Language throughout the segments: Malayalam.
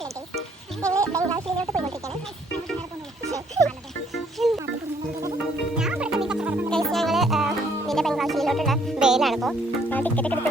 ബംഗ്ലാദേശിലോട്ടുള്ള വേലാണിപ്പോൾ ടിക്കറ്റ് എടുത്ത്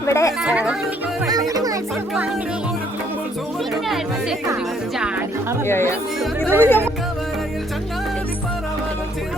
ഇവിടെ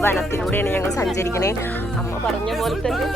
വനത്തിലൂടെയാണ് ഞങ്ങൾ സഞ്ചരിക്കണേ. അമ്മ പറഞ്ഞ പോലെ തന്നെ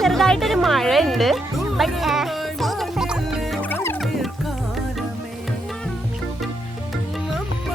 ചെറുതായിട്ടൊരു മഴ ഉണ്ട്.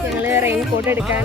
ഞങ്ങള് റെയിൻകോട്ട് എടുക്കാൻ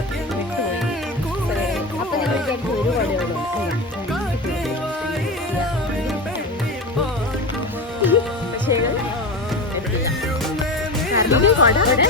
അപ്പൊ ഞങ്ങൾ വിചാരിച്ചു ഒരു പടിയുള്ളൂ. പക്ഷേ എടുത്തില്ല, കാരണം കൊട ഇവിടെ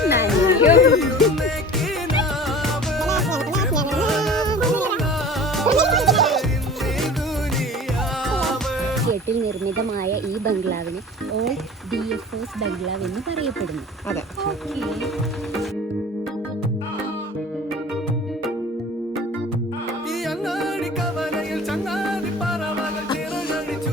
ിൽ നിർമ്മിതമായ ഈ ബംഗ്ലാവിന് ഓൾഡ് DFOs ബംഗ്ലാവ് എന്ന് പറയപ്പെടുന്നു. അതെ,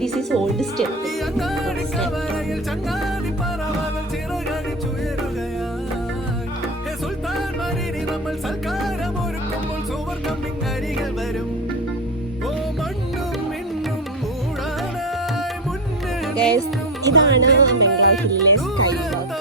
this is old step. Guys, ഇതാണ് ബംഗ്ലാവ് ഹില്ലിലെ സ്കൈ വാക്ക്.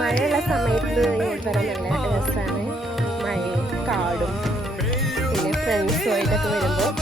മഴയുള്ള സമയത്ത് ഇവിടെ വരാൻ നല്ല രസമാണ്. മഴയും കാടും പിന്നെ ഫ്രണ്ട്സുമായിട്ടൊക്കെ വരുമ്പോൾ